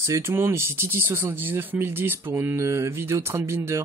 Salut tout le monde, ici Titi79010 pour une vidéo de Trendbinder.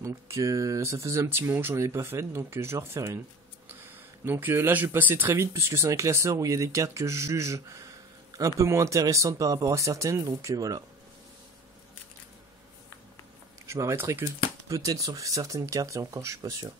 Donc ça faisait un petit moment que j'en avais pas fait, donc je vais refaire une. Donc là je vais passer très vite puisque c'est un classeur où il y a des cartes que je juge un peu moins intéressantes par rapport à certaines, donc voilà. Je m'arrêterai que peut-être sur certaines cartes et encore je suis pas sûr.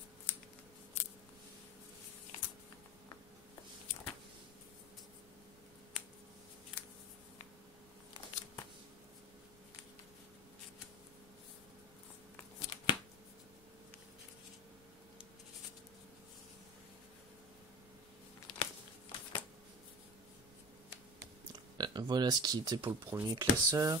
Voilà ce qui était pour le premier classeur.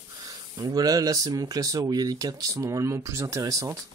Donc voilà, là c'est mon classeur où il y a des cartes qui sont normalement plus intéressantes.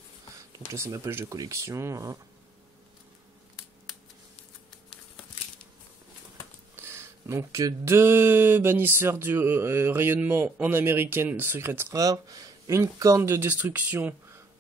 Donc là c'est ma page de collection. Hein. Donc deux bannisseurs du rayonnement en américaine secrète rare, une corne de destruction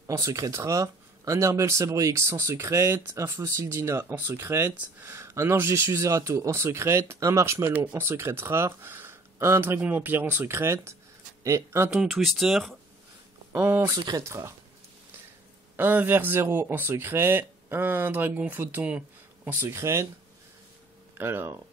en secrète rare, un Herbal Sabre X en secrète, un Fossil Dina en secrète, un Ange déchu Zerato en secrète, un Marshmallow en secrète rare, un Dragon Vampire en secrète et un Tongue Twister en secrète rare. Un Vert Zéro en secret, un Dragon Photon en secrète. Alors,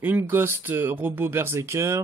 une Ghost Robot Berserker,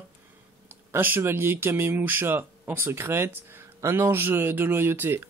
un Chevalier Kamemusha en secrète, un Ange de Loyauté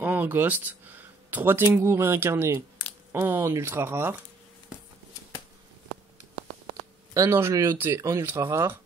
en Ghost, 3 Tengu réincarnés en ultra rare, un Ange de Loyauté en ultra rare,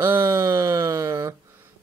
un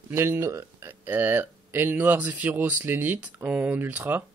El Noir Zephyros l'élite en ultra,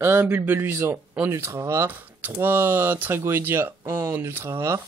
un Bulbe luisant en ultra rare, 3 Tragoedia en ultra rare,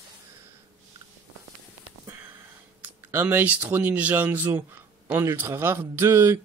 un Maestro Ninja Hanzo en ultra rare, 2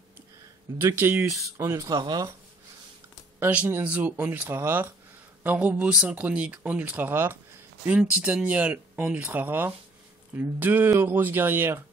Caius en ultra rare, un Shinzo en ultra rare, un Robot Synchronique en ultra rare, une Titanial en ultra rare, 2 Rose Guerrière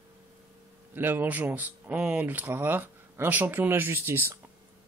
la Vengeance en ultra rare, un Champion de la Justice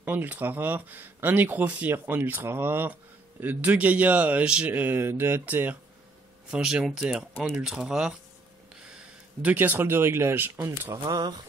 en ultra rare, un Nécrophire en ultra rare, 2 Gaïa de la Terre, enfin Géantaire en ultra rare, 2 Casseroles de réglage en ultra rare,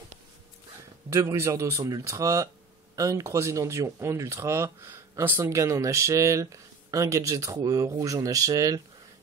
2 Briseurs d'os en ultra, une Croisée d'Andion en ultra, un Sandgan en HL, un Gadget rouge en HL,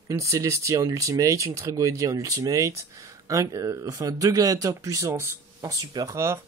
une Célestia en ultimate, une Tragoedia en ultimate, 2 gladiateurs de puissance en super rare,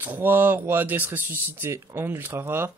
3 rois Hades ressuscités en ultra rare,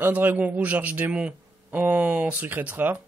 un dragon rouge archdémon en secrète rare,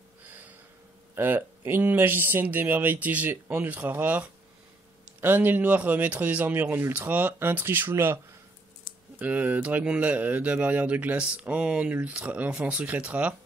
une magicienne des merveilles TG en ultra rare, un île noir maître des armures en ultra, un Trishula dragon de la barrière de glace en ultra, enfin en secrète rare,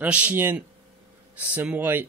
un Chien samouraï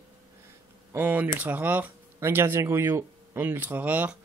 en ultra rare, un gardien Goyo en ultra rare,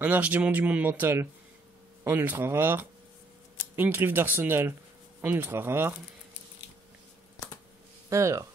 un archdémon du monde mental en ultra rare, une griffe d'arsenal en ultra rare. Alors,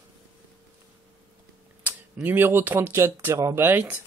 numéro 34 Terror Bite,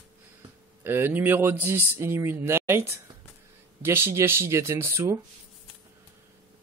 numéro 10 Illuminate, Gashi Gashi Gatensu,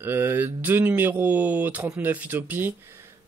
2 numéro 39 Utopie,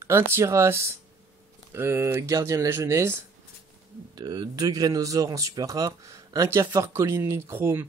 un Tiras Gardien de la Genèse, 2 Grénosaures en super rare, un Cafard Collinide Chrome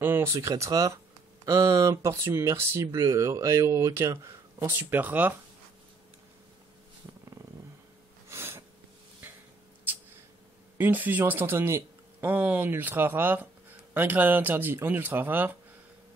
en secrète rare, un porte submersible aéro-requin en super rare, une fusion instantanée en ultra rare, un Graal interdit en ultra rare,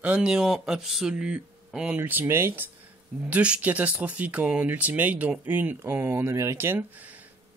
un néant absolu en ultimate, 2 chutes catastrophiques en ultimate, dont une en américaine,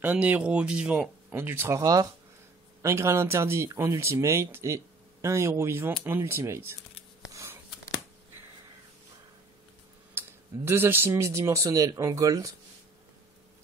un héros vivant en ultra rare, un Graal interdit en ultimate et un héros vivant en ultimate. 2 alchimistes dimensionnels en gold,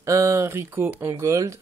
un Rico en gold,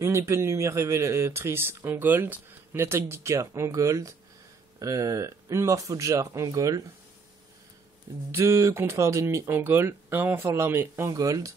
une épée de lumière révélatrice en gold, une attaque d'Icar en gold, une Morphojar en gold, 2 contrôleurs d'ennemis en gold, un renfort de l'armée en gold,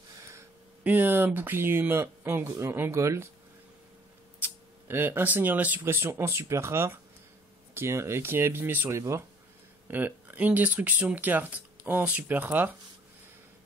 un bouclier humain en gold, un seigneur de la suppression en super rare, qui est abîmé sur les bords, une destruction de cartes en super rare,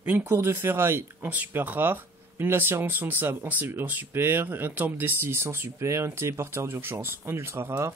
une cour de ferraille en super rare, une lacération de sable en super, un temple des 6 en super, un téléporteur d'urgence en ultra rare.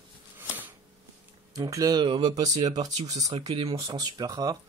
Donc là, on va passer la partie où ce sera que des monstres en super rare.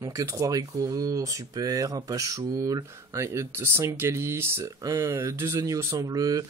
Donc 3 Rico en super, un Pachol, 5 Galice, 2 Oni au sang bleu,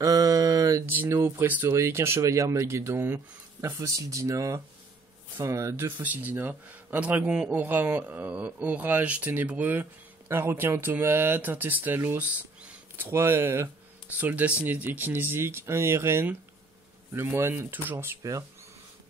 un Dino préhistorique, un Chevalier Armageddon, un Fossile Dina, enfin 2 Fossiles Dina, un Dragon Orage Ténébreux, un Requin Automate, un Testalos, 3 Soldats Kinésiques, un Eren, le moine, toujours en super,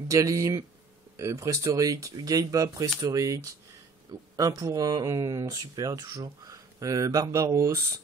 Galim, préhistorique, Gaiba préhistorique, 1 pour 1 en super toujours, Barbaros,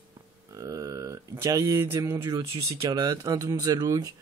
Guerrier démon du Lotus écarlate, un Doomzaloug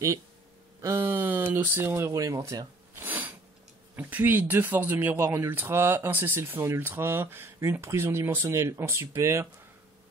et un Océan héros élémentaire. Puis 2 forces de miroir en ultra, un cessez-le-feu en ultra, une prison dimensionnelle en super,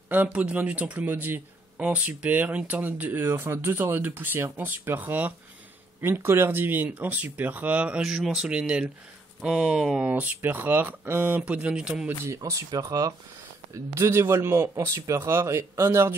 un pot de vin du temple maudit en super, une tornade 2 tornades de poussière en super rare, une colère divine en super rare, un jugement solennel en super rare, un pot de vin du temple maudit en super rare, 2 dévoilements en super rare et un art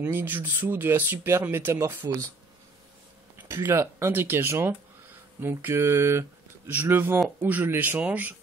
ninjutsu de la super métamorphose. Puis là, un décageant. Donc, je le vends ou je l'échange.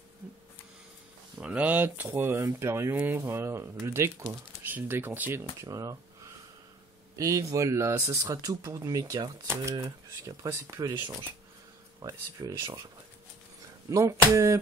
Voilà, 3 Imperions. Voilà, le deck quoi. J'ai le deck entier, donc voilà. Et voilà, ça sera tout pour mes cartes. Parce qu'après, c'est plus à l'échange. Ouais, c'est plus à l'échange après. Donc,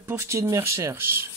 pour ce qui est de mes recherches.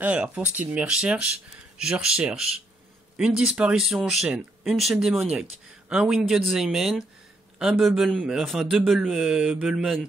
Alors, pour ce qui est de mes recherches, je recherche une disparition en chaîne, une chaîne démoniaque, un Winged Zayman, deux Bullman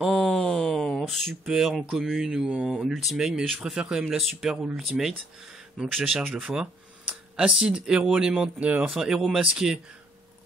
en super, en commune ou en ultimate, mais je préfère quand même la super ou l'ultimate, donc je la cherche 2 fois. Acide héros héros masqué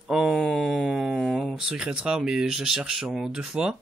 en secret rare, mais je la cherche en 2 fois.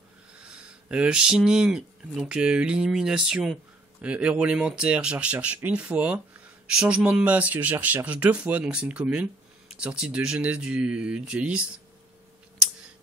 Shining, donc l'illumination héros élémentaire, je la recherche 1 fois. Changement de masque, je la recherche 2 fois, donc c'est une commune. Sortie de jeunesse du dueliste.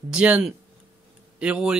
Diane, héros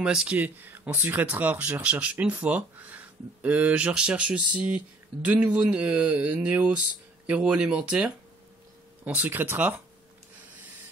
masqué en secret rare, je la recherche 1 fois. Je recherche aussi 2 nouveaux Néos héros élémentaires en secret rare.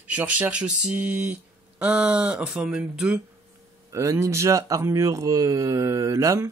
Je recherche aussi même 2 ninja armure lame.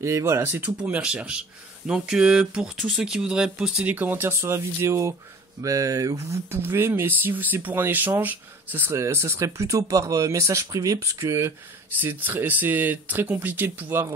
Et voilà, c'est tout pour mes recherches. Donc pour tous ceux qui voudraient poster des commentaires sur la vidéo, vous pouvez, mais si c'est pour un échange, ça serait plutôt par message privé, parce que c'est très compliqué de pouvoir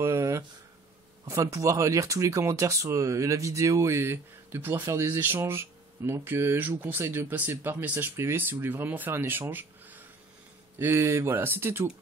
lire tous les commentaires sur la vidéo et de pouvoir faire des échanges. Donc je vous conseille de passer par message privé si vous voulez vraiment faire un échange. Et voilà, c'était tout.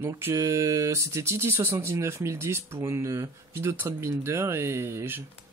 Donc c'était Titi79010 pour une vidéo de Threadbinder et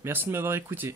merci de m'avoir écouté.